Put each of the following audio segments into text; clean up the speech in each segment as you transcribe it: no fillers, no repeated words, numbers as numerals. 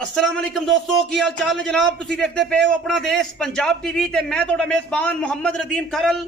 अस्सलाम वालेकुम दोस्तों की हाल चाल ने जनाब। तुसी देखते पे हो अपना देश पंजाब टीवी ते मैं तोड़ा मेजबान मोहम्मद रदीम खरल।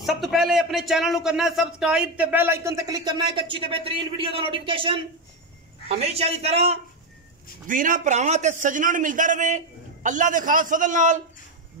सब तो पहले अपने चैनल को करना है सब्सक्राइब ते बेल आइकन ते क्लिक करना है एक अच्छी ते बेहतरीन वीडियो का नोटिफिकेशन हमेशा की तरह वीरां भरावां ते सजना नूं मिलदा रहे। अल्लाह दे खास फजल नाल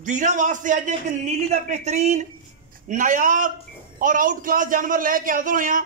वीरां वास्ते अज एक नीली दा बेहतरीन नायाब और आउट क्लास जानवर लैके हाजिर होया।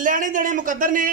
लैने देने मुकद्दर ने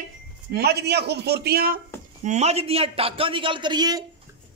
मझ दियां खूबसूरतियां मझ दियां टाकां दी गल करिए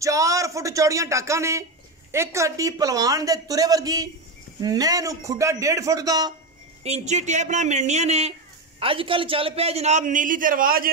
4 फुट चौड़ियां टाकां ने, एक हड्डी पलवान दे तुरे वर्गी, मैं खुड्डा 1.5 फुट का इंची टेप नाल मिलनियां ने। अजकल चल पे जनाब नीली ते रवाज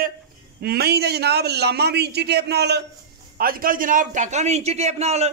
मई दे जनाब लामा भी इंची टेप नाल, अजकल जनाब टाकां भी इंची टेप नाल,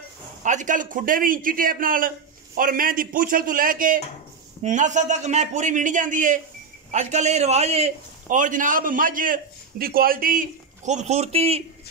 अजकल खुड्डे भी इंची टेप नाल और मैं दी पूछल तो लैके नस्ल तक मैं पूरी मिनी जाती है। अजकल ये रवाज है और जनाब मझ दी क्वालिटी खूबसूरती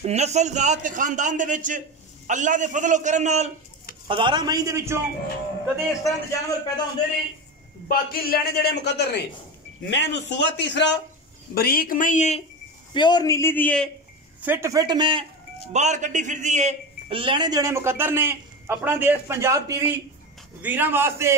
नस्ल जात खानदान दे विच अल्लाह दे फजलो करम नाल हज़ारां मई दे विचों कदे इस तरह के जानवर पैदा होंदे ने, बाकी लैने देने मुकद्दर ने। मैं सूआ तीसरा बरीक मई है, प्योर नीली दी है, फिट मैं बाहर कड्डी फिरदी है। लैने देने मुकद्दर ने। अपना देश पंजाब टीवी वीरां वास्ते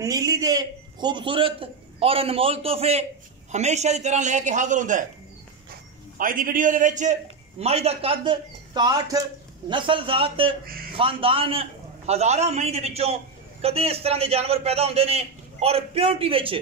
नीली दे खूबसूरत और अनमोल तोहफे हमेशा की तरह लैके हाजिर होंदा है। अज की वीडियो दे विच मझ दा कद काठ नस्ल जात खानदान हज़ारां मई दे विचों कदे इस तरह के जानवर पैदा होंदे ने और प्योरिटी विच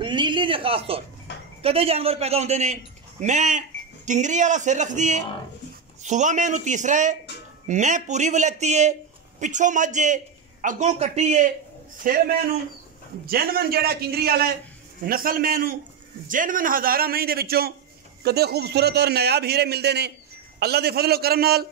नीली दे खास तौर कदे जानवर पैदा होंदे ने। मैं टिंगरी वाला सिर रखदी है, सुबह मैं इनू तीसरा है, मैं पूरी वलैती है, पिछों मझ है, अगों कट्टी है, सिर मैं इनू जैनवन जेड़ा किंगरी वाला है, नस्ल मैं इनू जैनवन हज़ारां मई दे विचों कदे खूबसूरत और नायाब हीरे मिलते हैं। अल्लाह के फजलो करम नाल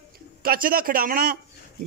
कच्छ का खिडावना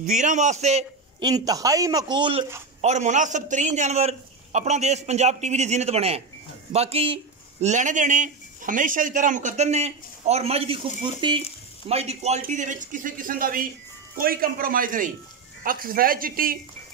वीरां वास्ते इंतहाई मकूल और मुनासिब तरीन जानवर अपना देश पंजाब टीवी की जीनत बने। बाकी लैने देने हमेशा की तरह मुकद्दर ने और मझ की खूबसूरती मझ की क्वालिटी के किसी किस्म का भी कोई कंप्रोमाइज़ नहीं। अख सफैद चिट्टी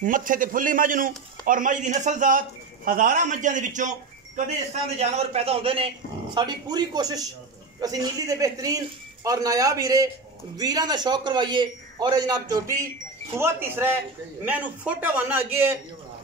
मत्थे ते फुल्ली मझ नूं और मझ की नस्ल जात हज़ारां मझां दे विचों कदे इस तरह के जानवर पैदा होंदे ने। साडी पूरी कोशिश असीं नीली दे बेहतरीन और नायाब हीरे वीरां दा शौक करवाइए। और जनाब चोटी सुआ तीसरा है, मैं फुट हवाना अगे है,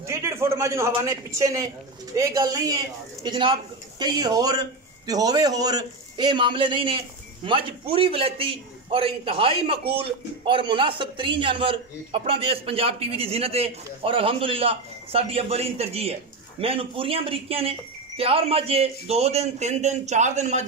1.5 फुट मझ हवाने पिछे ने। यह गल नहीं है कि जनाब कई होर ते होवे होर, ये मामले नहीं ने। मझ पूरी वलैती और इंतहाई मकूल और मुनासिब तरीन जानवर अपना देश पंजाब टीवी की जीनत है और अलहमदुलिल्लाह साडी अव्वलीन तरजीह है। मैं पूरियां बरीकियां ने तैयार मझ 2 दिन 3 दिन 4 दिन मझ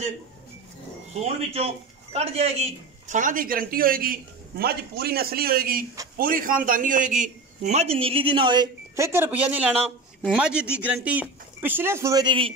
सूण विचों कट जाएगी, थना की गारंटी होएगी, मझ पूरी नस्ली होएगी, पूरी खानदानी होएगी। मझ नीली दी ना होए 1 रुपया नहीं लेना। मझ की गारंटी पिछले सूबे की भी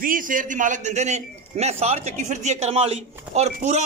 20 शेर की मालक देंदे ने। मैं सार चक्की फिरदी है कर्मा वाली और पूरा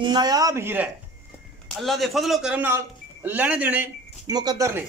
नायाब हीरा है। अल्लाह के फजलो करम नाल लैने देने मुकद्दर ने।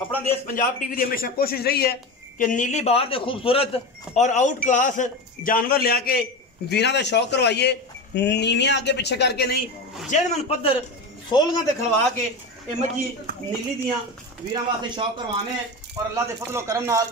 अपना देश पंजाब टीवी की हमेशा कोशिश रही है कि नीली बाहर के खूबसूरत और आउट क्लास जानवर लिया के वीरां दा शौक करवाइए। नीवियां आगे पिछे करके नहीं, जैनवन पद्धर सोलगां ते खलवा के ये मझी नीली दियां वीरां वास्ते शौक करवाने हैं। और अल्लाह के फजलो करम नाल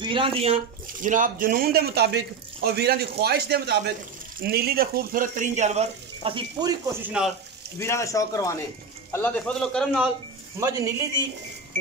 वीरां दियां जनाब जनून के मुताबिक और वीरां की ख्वाहिश के मुताबिक नीली के खूबसूरत तरीन जानवर असी पूरी कोशिश नाल वीरां दा शौक करवाने। अल्लाह के फजलो करम नाल मझ नीली दी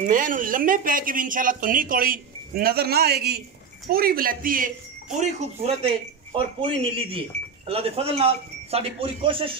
मैं लम्बे पै के भी इंशाल्लाह तुन्नी कौड़ी नज़र ना आएगी। पूरी वलैती है, पूरी खूबसूरत है और पूरी नीली दी है। अल्लाह के फजल नाल साडी पूरी कोशिश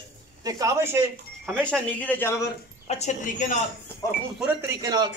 ते काविश है हमेशा नीली दे जानवर अच्छे तरीके नाल और खूबसूरत तरीके नाल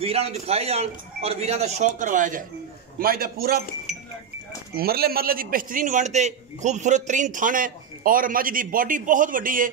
वीरां नूं दिखाए जान और वीरां दा शौक करवाया जाए। मझ दा पूरा मरले मरले की बेहतरीन वंड ते खूबसूरत तरीन थन है और मझ की बॉडी बहुत वड्डी है,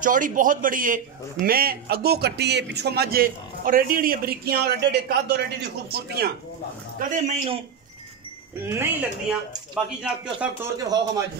चौड़ी बहुत बड़ी है। मैं अगों कट्टी है, पिछों मझ है और एडी एडी बरीकियां और एडे एडे कद और एडी एडी खूबसूरतियां कदे मई नूं नहीं लगदियां। बाकी जनाब क्यों सब तोड़ के भाव हम आज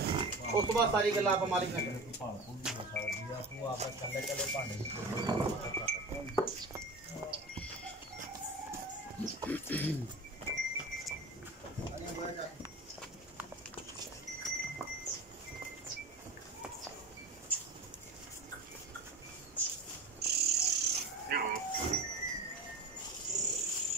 उस बाद सारी गल आप मालिक ने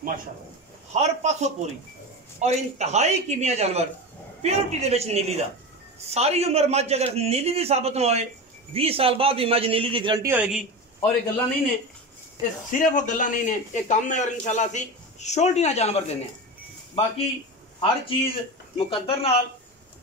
माशाअल्लाह हर पासों पूरी और इंतहाई कीमिया जानवर प्योरिटी दे विच नीली दा सारी उम्र मझ अगर नीली दी साबित ना होए 20 साल बाद भी मझ नीली दी गारंटी होएगी। और ये गल्लां नहीं ने, ये सिर्फ गल्लां नहीं ने, ये काम है। और इंशाल्लाह असीं छोटी ना जानवर देने, बाकी हर चीज़ मुकद्दर नाल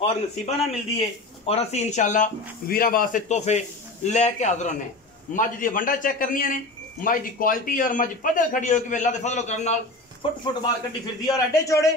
और नसीबा नाल मिलती है। और असीं इंशाल्लाह वीरां वास्ते तोहफे लैके हाज़र होने। मझ दी वंडा चेक करनियां ने, मझ दी क्वालिटी और मझ पद्धर खड़ी हो कि अल्लाह दे फजल करम नाल फुट फुट बाहर कड्डी फिरदी। और एडे चौड़े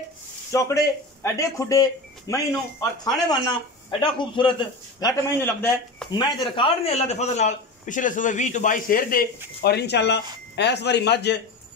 चौकड़े एडे खुडे महीनों और थाने वाना एडा खूबसूरत घट महीनों लगता है। मैं दे रिकॉर्ड ने अल्लाह दे फजल नाल पिछले सूबे 20 तो 22 शेर दे। और इंशाल्लाह इस बारी मझ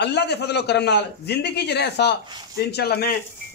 अल्लाह दे फजल करम नाल जिंदगी च रह सा तो इंशाल्लाह मैं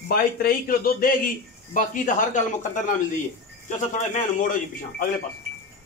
22-23 किलो दुध देगी। बाकी तो हर गल मुकद्दर ना मिलती है। जो थोड़ा मैं मोड़ो जी पिछा अगले पास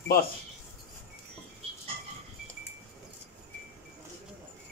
बस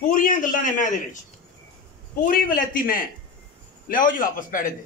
पूरियां गल्लां ने मैं दे विच पूरी वलैती मैं लियाओ जी वापस पैड़े दे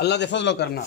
अल्लाह दे फजलो करना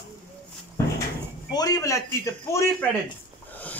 पूरी वलैती ते पूरी पैड़े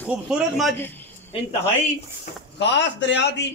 खूबसूरत मझ इंतहाई खास दरिया दी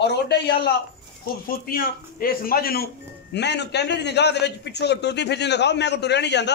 और ओडे ही अल्लाह खूबसूरतियां इस मझ नूं मैं कैमरे की निगाह दे विच पिछों टुरदी फिरदी दिखाओ। मैं को टुरया नहीं जाता।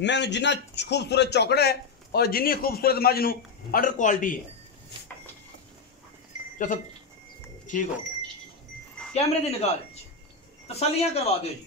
मैं जिन्ना खूबसूरत चौकड़ा है और जिन्नी खूबसूरत मझ नूं अडर क्वालिटी है। चलो ठीक हो कैमरे की निगाह तसलियां करवा दो जी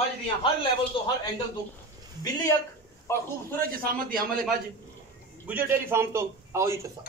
मझ दियां हर लैवल तो हर एंगल तो बिल्ली अख और खूबसूरत जिसामत दी हमले मझ गुजर डेयरी फार्म तो आओ जी चसा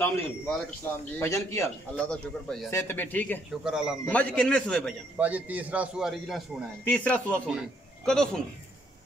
वालेकुम सलाम जी भाईजान की हाल अल्लाह का शुक्र भाईजान सेहत तबीयत ठीक है शुक्र अल्हम्दुलिल्लाह। मझ किनवे सुबह भाईजान भाजी तीसरा सुआ ओरिजिनल सुना है। तीसरा सुआ सुना कदों सुनी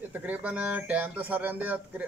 ये तकरीबन टाइम तो सर रहंदे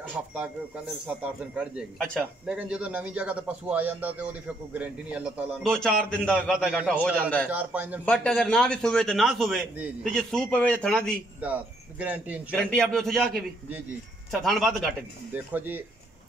हफ्ता कहंदे 7-8 दिन कट जाएगी। अच्छा लेकिन जो नवी जगह ते पशु आ जांदा ते ओदी फिर कोई गारंटी नहीं अल्लाह ताला ने 2-4 दिन दा वादा घाटा हो जाता है 4-5 दिन बट अगर ना भी सुवे तो ना सुवे जी, जी। तो जे सू पवे थना दी गारंटी गारंटी आपने उथे जाके भी जी जी थन वध घट दी देखो जी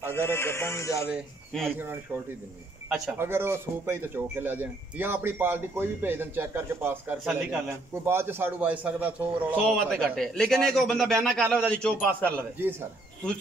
अगर गब्बन जावे ਅਸੀਂ ਉਹਨਾਂ ਨੂੰ ਛੋਟੀ ਦਿੰਨੀ अच्छा अगर वो सूप ही तो चौक के ले जाए या अपनी पार्टी कोई भी भेज दें चेक करके पास करके सल्ली कर लें कोई बाद च साड़ू वाज सकदा 100 रौला 100 वाते घटे लेकिन एक बंदा बयाना कर लवे जी चो पास कर लवे जी सर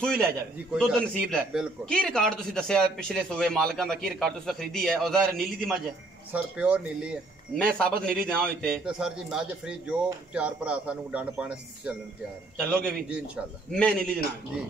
ਸੂਈ ਲੈ ਜੀ, ਜਾਵੇ ਕੋਈ ਦੁੱਧ ਗੱਲ ਨਸੀਬ ਲੈ ਬਿਲਕੁਲ। ਕੀ ਰਿਕਾਰਡ ਤੁਸੀਂ ਦੱਸਿਆ ਪਿਛਲੇ ਸੂਵੇ ਮਾਲਕਾਂ ਦਾ ਕੀ ਰਿਕਾਰਡ ਤੁਸੀਂ ਖਰੀਦੀ ਹੈ ਔਜ਼ਾਰ ਨੀਲੀ ਦੀ ਮੱਝ ਹੈ सर प्योर नीली है ਮੈਂ ਸਾਬਤ ਨੀਲੀ ਦੇਵਾਂ ਵੀ ਤੇ तो सर जी मज फ्री जो चार भरा सानू डंड पाने चलन तैयार है ਚੱਲੋਗੇ ਵੀ जी इंशाल्लाह ਮੈਂ ਨੀਲੀ ਦੇਣਾ जी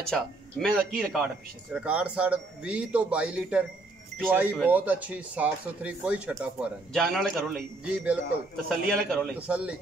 ਅੱਛਾ ਮੈਂ ਦਾ ਕੀ ਰਿਕਾਰਡ ਹੈ ਪਿਛਲੇ रिकॉर्ड सर 20 तो 22 लीटर चुआई बहुत अच्छी साफ सुथरी कोई छटा फुआरा नहीं ਜਾਨ ਵਾਲੇ ਘਰੋਂ ਲਈ जी बिल्कुल ਤਸੱਲੀ ਵਾਲੇ ਘਰੋਂ ਲਈ तसल्ली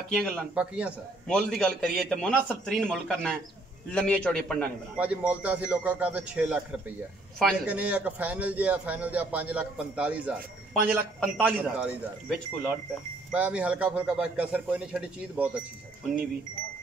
ਪੱਕੀਆਂ ਗੱਲਾਂ पक्कियां सर ਮੁੱਲ ਦੀ ਗੱਲ ਕਰੀਏ ਤੇ ਮੁਨਾਸਬ ਤਰੀਨ ਮੁੱਲ ਕਰਨਾ ਹੈ ਲੰਮੀਆਂ ਚੌੜੀਆਂ ਪੰਡਾਂ ਨਹੀਂ ਬਣਾਉਣਾ भाजी मोल तो असं लोगों का 6 लाख रुपया Final। लेकिन ये एक फाइनल जो है फाइनल जो 5,45,000 5,45,000 45,000 ਵਿੱਚ ਕੋਈ ਲਾਟ ਪਿਆ मैं भी हल्का फुल्का बाकी कसर कोई नहीं छड़ी चीज बहुत अच्छी सर 19 भी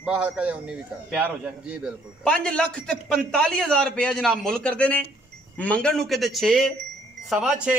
बाहर का या 19 भी कर ਪਿਆਰ ਹੋ ਜਾਏਗਾ जी बिल्कुल 5 ਲੱਖ ਤੇ 45,000 ਰੁਪਏ ਜਨਾਬ ਮੁੱਲ ਕਰਦੇ ਨੇ ਮੰਗਣ ਨੂੰ ਕਿਤੇ 6 ਸਵਾ 6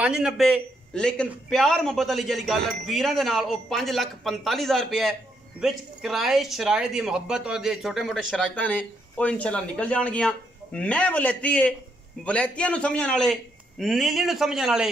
590 ਲੇਕਿਨ ਪਿਆਰ ਮੁਹੱਬਤ ਵਾਲੀ ਜਿਹੜੀ ਗੱਲ ਹੈ ਵੀਰਾਂ ਦੇ ਨਾਲ ਉਹ 5,45,000 ਰੁਪਏ ਵਿੱਚ ਕਿਰਾਏ ਸ਼ਰਾਏ ਦੀ ਮੁਹੱਬਤ ਔਰ ਜੇ ਛੋਟੇ ਮੋਟੇ ਸ਼ਰਾਇਤਾਂ ਨੇ ਉਹ ਇਨਸ਼ਾਅੱਲਾ ਨਿਕਲ ਜਾਣਗੀਆਂ। ਮੈਂ ਵਲੈਤੀਆਂ ਨੂੰ ਸਮਝਣ ਵਾਲੇ ਨੀਲੀ ਨੂੰ ਸਮਝਣ ਵਾਲੇ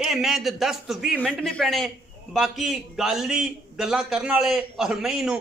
ਇਹ ਮੈਂ 10 ਤੋਂ 20 ਮਿੰਟ ਨਹੀਂ ਪੈਣੇ ਬਾਕੀ ਗੱਲਾਂ ਕਰਨ ਵਾਲੇ ਔਰ ਮੈਂ ਨੂੰ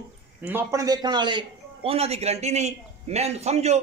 ਮਾਪਣ ਵੇਖਣ ਵਾਲੇ ਉਹਨਾਂ ਦੀ ਗਰੰਟੀ ਨਹੀਂ। ਮੈਂ ਸਮਝੋ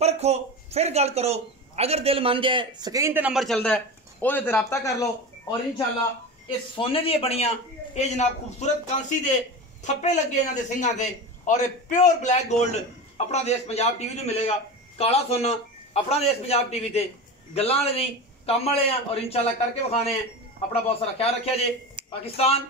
ਪਰਖੋ ਫਿਰ ਗੱਲ ਕਰੋ अगर दिल मन जाए स्क्रीन ते नंबर चलता है ਉਹਦੇ ਤੇ ਰਾਬਤਾ ਕਰ ਲਓ और इंशाल्लाह ये सोने दी बनिया ये जनाब खूबसूरत कांसी दे थप्पे लगे इन्हां दे सिंघां ते और ये प्योर ब्लैक गोल्ड अपना देश पंजाब टीवी तो मिलेगा काला सोना अपना देश पंजाब टीवी ते गल्लां वाले नहीं काम वाले हैं और इंशाल्लाह करके विखाने हैं। अपना बहुत सारा ख्याल रखिया जे। पाकिस्तान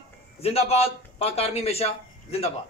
जिंदाबाद, पाक आर्मी हमेशा जिंदाबाद।